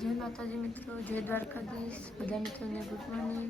જય માતાજી મિત્રો, જય દ્વારકાધીશ. બધા મિત્રોને ગુડ મોર્નિંગ.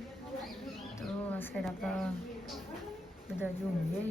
તો આ સાઈડ આપણા બધા જો ઊંઘે.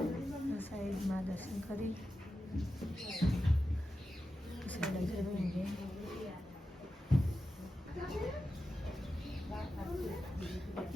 આ સાઈડમાં દર્શન કરી સાઈડ હજુ ઊંઘે.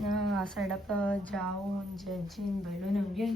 આ સાઈડ આપણે જાઓ જેન્સીન ભાઈલોને ઊંઘે.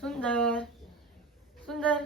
સુંદર સુંદર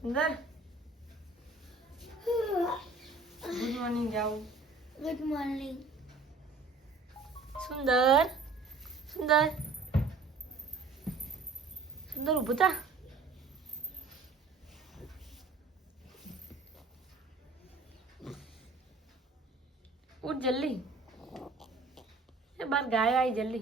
સુંદર ગુડ મોર્નિંગ. જાઓ ગુડ મોર્નિંગ. સુંદર સુંદર સુંદર ઊભું થા. उठ जल्दी, ये बार गाय आई जल्दी.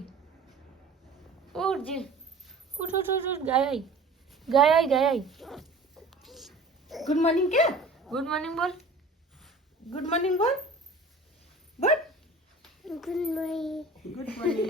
उठ जी, उठ उठ उठ उठ. गाय आई, गाय आई, गाय आई. गुड मॉर्निंग क्या? गुड मॉर्निंग बोल. गुड मॉर्निंग बोल. बोल. Good morning. Good morning.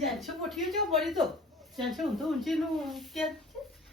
जैसे उठिए जो बोली तो जैसे उनको उनसे नो क्या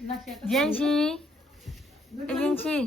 ना क्या. जेंसी, जेंसी.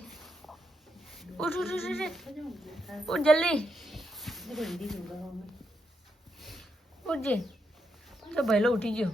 उठ उठ उठ उठ उठ जल्दी. उठ जी. तो पहले उठी जो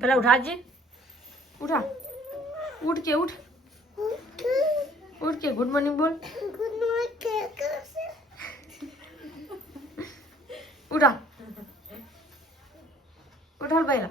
पहले उठा जी. उठा. उठ के उठ. उठ के गुड मॉर्निंग बोल. Good morning. उठा. उठा पहला.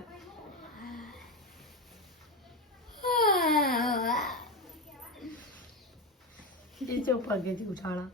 नीचे ऊपर गई थी. उठाड़ा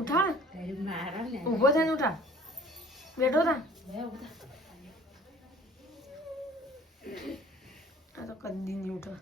उठा. ऊभो था उठा. बैठो था. तो कदी नहीं उठा.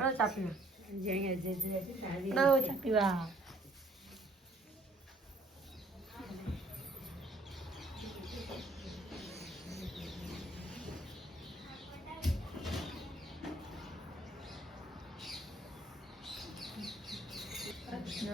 अरे चापी ना चापी वा.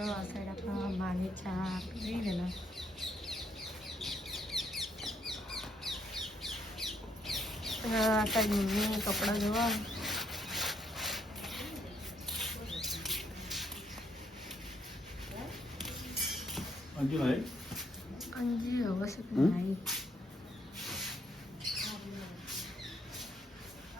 આ સાઈડ આપણા માને ચા પી ગયેલા. આ સાઈડ મમ્મી કપડાં ધોવા. અંજી હવે શું.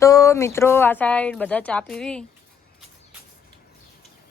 તો મિત્રો આ સાઈડ બધા ચા PV.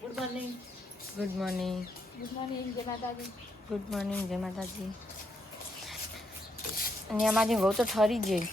Good morning. Good morning. Good morning. जय माताजी. Good morning. જય માતાજી. અને અમારી બહુ તો ઠરી જઈ.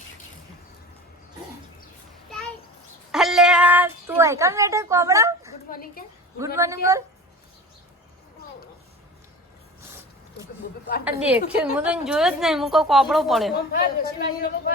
અલે તું આઈ કામ બેઠે કોબડા. गुड मॉर्निंग क्या? ગુડ મોર્નિંગ બોલ. દેખ છે હું તો જોયો જ નહીં. હું કોઈ કોબડો પડ્યો.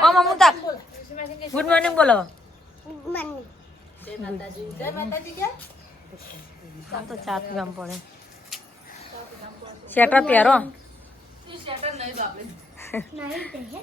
મામા હું તાક ગુડ મોર્નિંગ બોલો. Good morning. जय माताजी. जय माताजी क्या? આમ તો ચાત ગામ પડે. સ્વેટર પહેરો. स्वेटर नहीं बापरे. नहीं दे.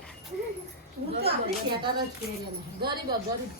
હું તો આપણે સ્વેટર જ પહેરેલા. ગરીબ ગરીબ.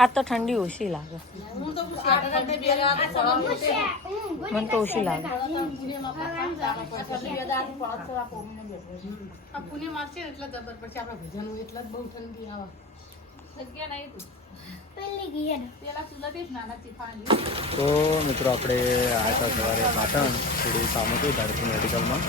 આ તો ઠંડી ઓછી લાગે. હું તો સ્વેટર જ પહેરેલા. મને તો ઓછી લાગે. આ પુણે મારશે ને એટલે જબર પડશે. આપણા ભજન એટલે જ બહુ ઠંડી આવે. જગ્યા નહીં તું પેલી ગયા પેલા ચૂલાથી જ નાના ચીફાની. તો મિત્રો આપણે આવ્યા હતા સવારે પાટણ. થોડું કામ હતું ધારપુર મેડિકલમાં.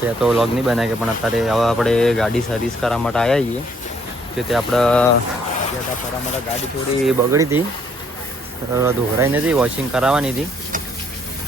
ત્યાં તો વ્લોગ નહીં બનાવે પણ અત્યારે હવે આપણે ગાડી સર્વિસ કરવા માટે આવ્યા છીએ. કે તે આપણે ગયા હતા ફરવા માટે. ગાડી થોડી બગડી હતી, ધોરાઈ નથી, વોશિંગ કરાવવાની હતી.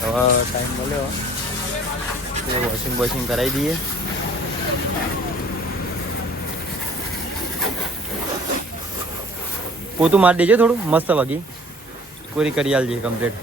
હવે ટાઈમ મળ્યો તે વોશિંગ કરાવી દઈએ. પોતું મારી દેજો થોડું મસ્ત વાગી. પૂરી કરી આલજે કમ્પ્લીટ.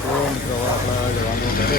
તો મિત્રો હવે આપણે જવાનું ઘરે.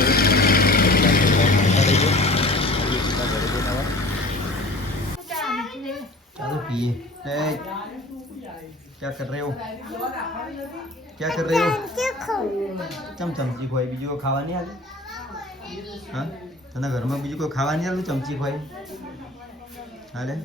ચાલો પીએ. क्या कर रहे हो? क्या कर रहे हो? ચમચી ખોઈ બીજું કોઈ ખાવા નહીં આવે? હા તને ઘરમાં બીજું કોઈ ખાવા નહીં આવું? ચમચી ખોઈ હાલે.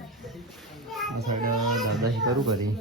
સાઈડ દાદા કરું કરી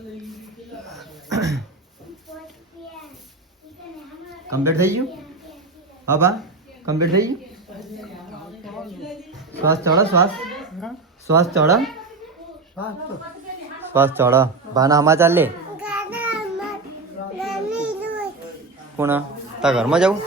કમ્પ્લીટ થઈ ગયું? હા બા કમ્પ્લીટ થઈ ગયું? શ્વાસ ચડે શ્વાસ ચડે શ્વાસ ચડે. ભાના સમાચાર લે. કોણ તા ઘરમાં જવું?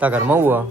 તા ઘરમાં હું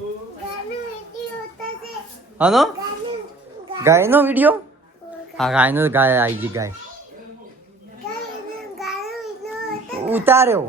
હાનો ગાયનો વિડીયો? હા ગાયનો ગાય આવી ગઈ ગાય ઉતાર્યો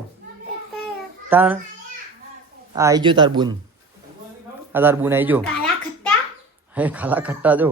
તાણ આવી જો તાર બુન. આ તાર બુન આવી જો. કાલા ખટ્ટા હે ખાલા ખટ્ટા જો.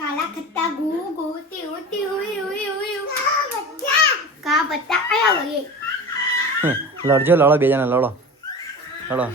કાલા ખટ્ટા ગુ ગુ તીઉ તીઉ યુ યુ યુ કા બત્તા આયા વગે લડજો લડો બે જણા લડો લડો.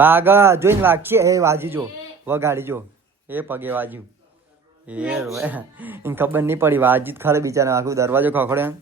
વાગ જોઈને વાગશે એ વાજી જો વગાડી જો એ પગે વાજ્યું એ રોયા. એને ખબર નહીં પડી વાજી જ ખરે બિચારા આખું દરવાજો ખખડ્યો.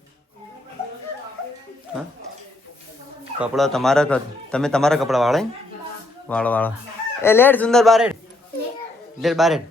હા કપડા તમારા તમે તમારા કપડા વાળે વાળો એ લેડ સુંદર બારેડ લેડ બારેડ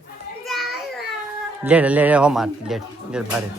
લેડ લેડ હો માર લેડ લેડ બારેડ.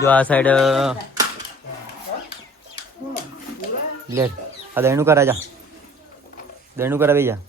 જો આ સાઈડ લેડ આ દહીણું કરા જા દહીણું કરાવી જા.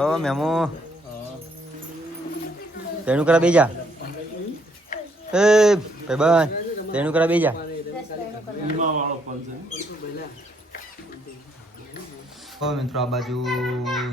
ઓ મેમો દહીણું કરા બેજા એ ભાઈબંધ દહીણું કરા બેજા. મિત્રો આ બાજુ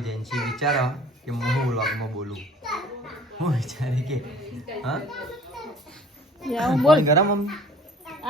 જેન્સી વિચારા કે હું વ્લોગમાં બોલું. હું વિચારે કે હા બોલ ગરમ મમ્મી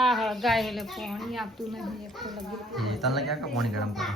આ હા ગાય એટલે પાણી આપતું નહીં એક તો લગી તને ક્યાં કા પાણી ગરમ કરો?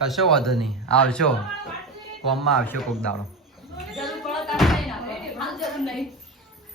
કશો વાંધો નહીં આવશો કોમમાં આવશો કોક દાડો.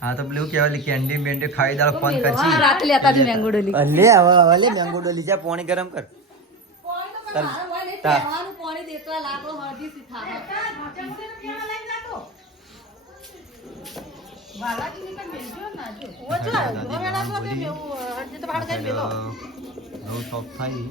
હા તો પેલું કહેવાય કેન્ડી બેન્ડી ખાઈ દાડો ફોન કરશી રાત લેતા જ મેંગો ડોલી લે હવે લે મેંગો ડોલી જા પાણી ગરમ કર. પાણી દેતો લાકડો હળદી સીધા બાલાજી ને મેલજો ના જો ઓજો ગોવેડા નો કે મેવું હળદી તો ભાડ કરી મેલો નવ શોપ થાય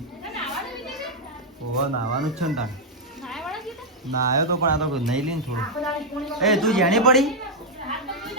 ઓહો નાવાનું જ છે ને તાણ ના આવ્યો તો પણ આ તો નહીં લઈને થોડું. એ તું જાણી પડી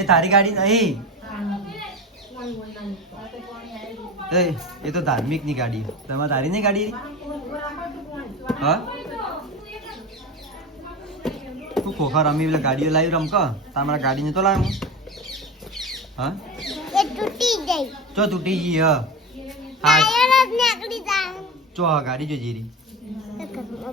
એ તારી ગાડી નહીં એ તો ધાર્મિક ની ગાડી તમારે તારી નહીં ગાડી હા તું ખોખા રમી પેલા ગાડીઓ લાવી રમક તમારા ગાડીને તો લાવ્યું હા એ તૂટી ગઈ ચો તૂટી ગઈ હા ટાયર જ નીકળી જાય ચો હા ગાડી જો જીરી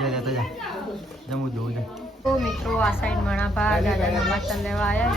જા જા જા જમું જોઉં જા. તો મિત્રો આ સાઈડ મણાભા દાદાના સમાચાર લેવા આવ્યા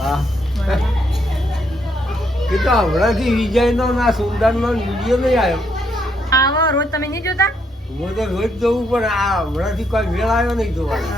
હા એ તો હમણાંથી વિજયનો ના સુંદરનો વિડીયો નહીં આવ્યો. આવો રોજ તમે નહીં જોતા? હું તો રોજ જોઉં પણ આ હમણાંથી કોઈ મેળ આવ્યો નહીં જોવાનો.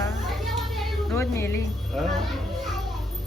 રોજ મેલી હા?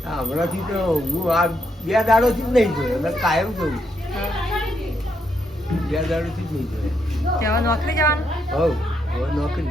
આ હમણાંથી તો હું આ 2 દાડોથી જ નહીં જોયો એટલે કાયમ જોઉં 2 દાડોથી જ નહીં જોયો. તેવા નોકરી જવાનું હવ હવે નોકરી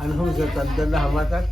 અને શું છે તંદનના સમાચાર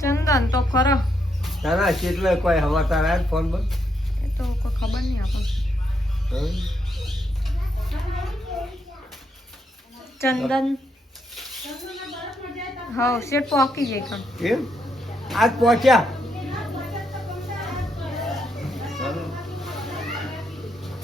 ચંદન તો ખરો તારા કેટલે કોઈ સમાચાર આવ્યા ફોન પર એ તો કોઈ ખબર નહીં આપણને. હા? ચંદન હા શેઠ પોકી જાય કણ એમ આજ પહોંચ્યા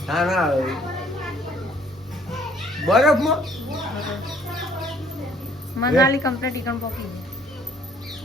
ના ના બરફમાં મનાલી કમ્પ્લીટ ઈકણ પોકી જાય.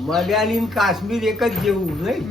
મલયાલી ને કાશ્મીર એક જ જેવું નહીં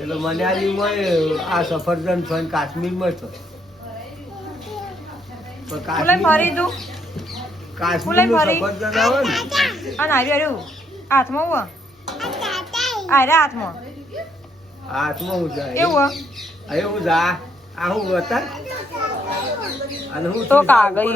એટલે મલયાલીમાં આ સફરજન છે ને કાશ્મીરમાં છે પણ ફૂલે ફરી દઉં કાશ્મીરનું ફરી. સફરજન આવે ને અને હાર્યું હાથમાં હું આરે હાથમાં હાથમાં હું જાય એવું એવું જા આ હું હતા અને હું તો કાગળ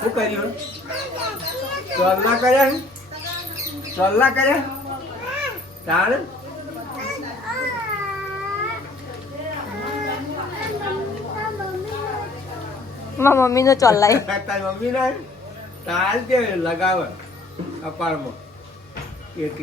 શું કર્યું ચોલના કર્યા ને? ચોલના કર્યા તાણ મારા મમ્મી નો ચોલ્લાય તારી મમ્મી ના તાલ કે લગાવે કપાળમાં એક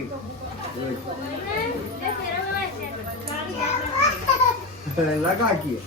લગા કીએ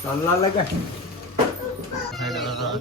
કલ્લા લગાય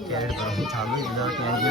કેરેટ ભરવાનું ચાલુ બધા ક્યાં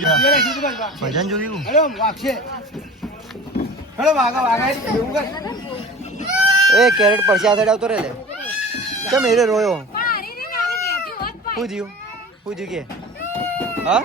ગયા ભજન જોયું હેલો વાગશે હેલો વાગા એવું કઈ એ કેરેટ પડશે આ સાઈડ આવતો રે લે કેમ એ રોયો પૂજ્યું કે હા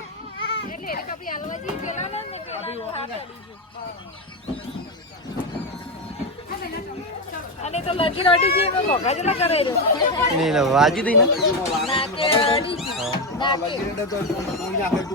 અને તો લગી રોટી જે મેં ભોગા જેલા કરાઈ રહ્યો નહીં વાજી દઈ ને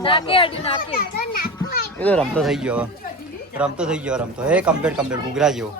નાકે અડી નાકે એ તો રમતો થઈ ગયો રમતો હે કમ્પ્લીટ ગુગરા જેવો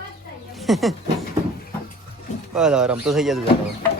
બરાબર રમતો થઈ ગયા તું તારો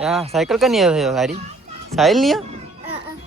યા સાયકલ का नहीं है सारी साहिल नहीं है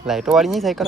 लाइटों वाली नहीं साइकिल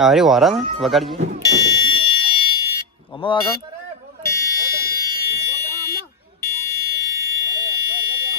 अरे वारा ना वगाड़िए मम्मा वागा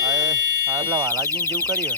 अरे पेला वालाजी जेव કર્યું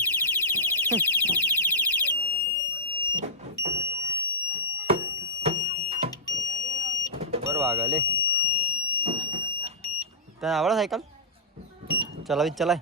बर वागा ले तने आवड़ा साइकिल चलावी चलाय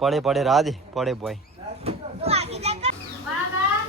પડે રાહ દે પડે બોય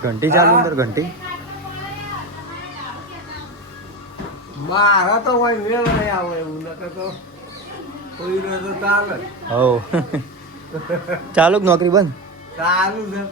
ઘંટી ચાલુ અંદર ઘંટી મારા તો હોય મેળ નહીં આવે એવું નકર તો કોઈ રે તો ચાલે હો ચાલુ જ નોકરી બંધ ચાલુ છે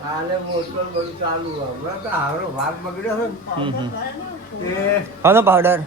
કાલે મોટર બધું ચાલુ હમણાં તો હારો ભાગ બગડ્યો છે ને તે હા પાવડર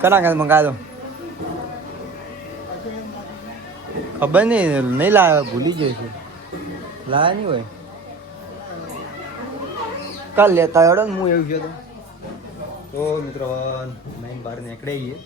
કના કાંઈ મંગાવી દો ખબર નહીં લાવ્યા ભૂલી જાય છે લાયા નહીં હોય કાલ લેતા હેડો ને હું એવું છે તો મિત્રો મેં બહાર નીકળી ગઈએ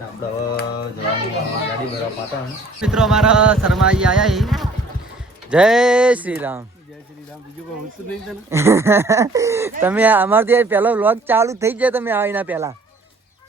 આપણે હવે જવાનું ગાડી ભરવા પાટણ મિત્રો અમારા શર્માજી આવ્યા જય શ્રી રામ બીજું કોઈ હોતું નહીં તને તમે અમારથી પહેલો વ્લોગ ચાલુ થઈ જાય તમે આવીના પહેલા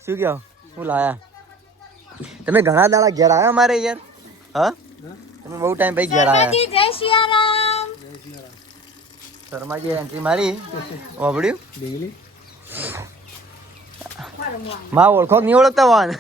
શું કહો હું લાયા તમે ઘણા દાડા ઘેર આવ્યા અમારે યાર હા તમે બહુ ટાઈમ પછી ઘેર આવ્યા જય સિયારામ શર્માજી એન્ટ્રી મારી વાપડ્યું ડેલી માં ઓળખો નહીં ઓળખતા વાન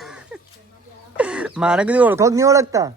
મારે કીધું ઓળખો નહીં ઓળખતા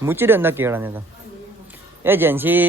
મૂચી દે અંદર કેળાને તો એ જેન્સી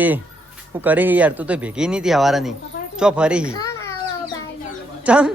હું કરી યાર તું તો ભેગી નહીં હતી હવારાની ચો ફરી ચમ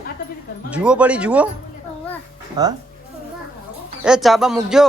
જુઓ પડી જુઓ હા એ ચાબા મૂકજો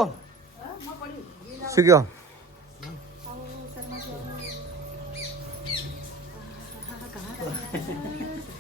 શું કયો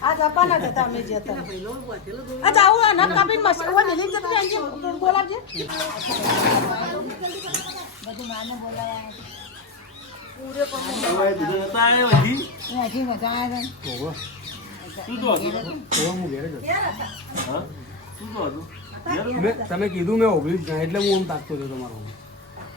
आज अपन जता में जता आज आओ ना कापिन मस वो नहीं जता अंजे बोला जे બધું માને બોલાયા પૂરે પણ જતા આવ્યો હજી હજી મજા આવે ઓહો શું તો હતું તો હું ઘરે જતો હા શું તો હતું તમે કીધું મેં ઓગળી જ એટલે હું આમ તાકતો હતો તમારો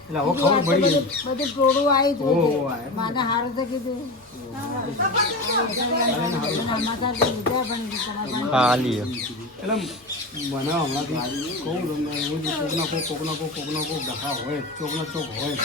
એટલે હવે ખબર પડી ગઈ બધું ટોળું આવી ઓહો માને હારું તો કીધું સમાચાર તો લીધા પણ તમારા હા લીયો એટલે મને હમણાંથી કહું તમને એવું જ કોકના કોક ડખા હોય ચોકના ચોક હોય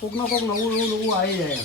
કોકના કોક નવું આવી જાય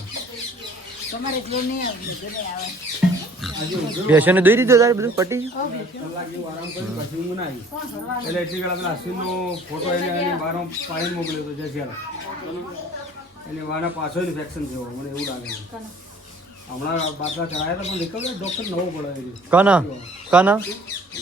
તમારે એટલું નહીં આવે બેસને દઈ દીધું તારે બધું પટી કલાક જેવું આરામ કર્યું પછી ઊંઘ ના આવી એટલે એટલી કલાક પેલા અશ્વિનનો ફોટો એને બહાર પાડી મોકલ્યો હતો જગ્યા એને વાના પાછો ઇન્ફેક્શન થયો મને એવું લાગે છે હમણાં બાટલા ચડાયા હતા પણ નીકળ્યો ડૉક્ટર નવો પડાવ્યો છે કના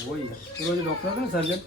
હોય પેલો જે ડૉક્ટર હતો ને સર્જન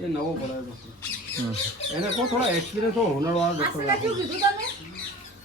એ નવો પડાવ્યો ડૉક્ટર એને કહો થોડા એક્સપિરિયન્સ હોય હુનરવાળા ડૉક્ટર રાખો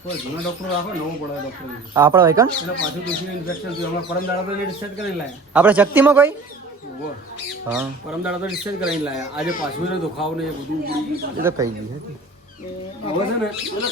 થોડા જૂના ડૉક્ટર રાખો નવો પડાવ્યો ડૉક્ટર આપણા હોય કણ એટલે પાછું દુસરી ઇન્ફેક્શન થયું હમણાં પરમ દાડા તો એને ડિસ્ચાર્જ કરીને લાયા આપણે શક્તિમાં કોઈ ઓહો હા પરમ દાડા તો ડિસ્ચાર્જ કરાવીને લાયા આજે પાછું એને દુખાવો ને એ બધું એ તો કહી ગયું હવે છે ને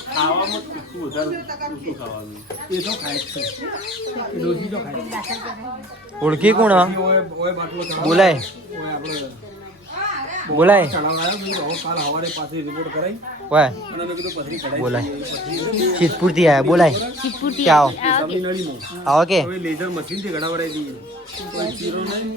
ખાવામાં શું વધારે શું ખાવાનું એ તો ખાય જ છે એ ડોસી તો ખાય છે ઓળખી કોણ ઓય બાટલો ચડાવે બોલાય ઓય આપણે બોલાય ચડાવ આવ્યો મેં કીધું હવે કાલ સવારે પાછી રિપોર્ટ કરાવી વાય અને મેં કીધું પથરી કઢાઈ બોલાય પથરી સિદ્ધપુરથી આયા બોલાય ચીપુટી કે આવો પેશાબની નળીમાં આવો કે હવે લેઝર મશીનથી ઘડાવડાવી દઈએ કોઈ ચીરો નહીં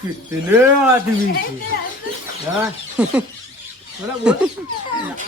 કિતને આદમી છે હા બોલા બોલ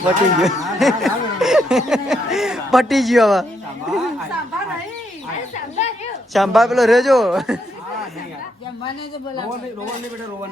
પટી ગયો પટી ગયો હવે શાંભા પેલો રેજો જમવાને તો બોલા રોવાન નહીં બેટા રોવાન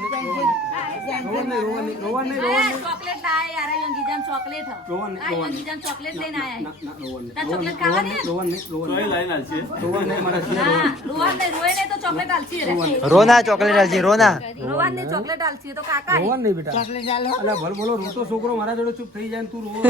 નહીં ચોકલેટ લાયા યાર આ યોગીજાન ચોકલેટ રોવાન આ યોગીજાન ચોકલેટ લઈને આયા ના રોવાન તાર ચોકલેટ ખાવાની રોવાન નહીં મારા હા રોવાન નહીં રોય નહીં તો ચોકલેટ આલસી રે રોના ચોકલેટ આલજી રોના રોવાન નહીં ચોકલેટ આલસી તો કાકા રોવાન નહીં બેટા ચોકલેટ આલો અલા ભલ બોલો રોતો છોકરો મારા જોડે ચૂપ થઈ જાય ને તું રોવો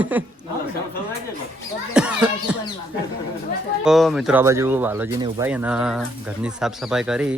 તો મિત્રો આ બાજુ વાલોજીને ઉભા અને ઘરની સાફ સફાઈ કરી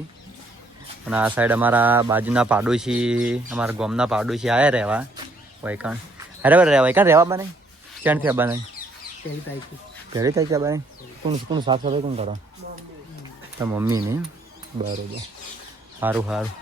અને આ સાઈડ અમારા બાજુના પાડોશી અમારા ગામના પાડોશી આવ્યા રહેવા વૈકાણ બરાબર રહેવા વૈકાણ રહેવા બને ક્યાં થયા બને પહેલી તારીખે બને કોણ સાફ સફાઈ કોણ કરો તો મમ્મી ને બરોબર સારું સારું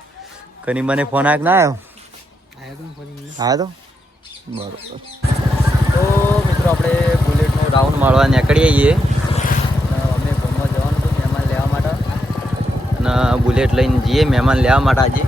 કની મને ફોન આગ ના આવ્યો તો બરોબર તો મિત્રો આપણે બુલેટનો રાઉન્ડ મારવા નીકળી આવીએ અમે ગામમાં જવાનું હતું મહેમાન લેવા માટે અને બુલેટ લઈને જઈએ મહેમાન લેવા માટે આજે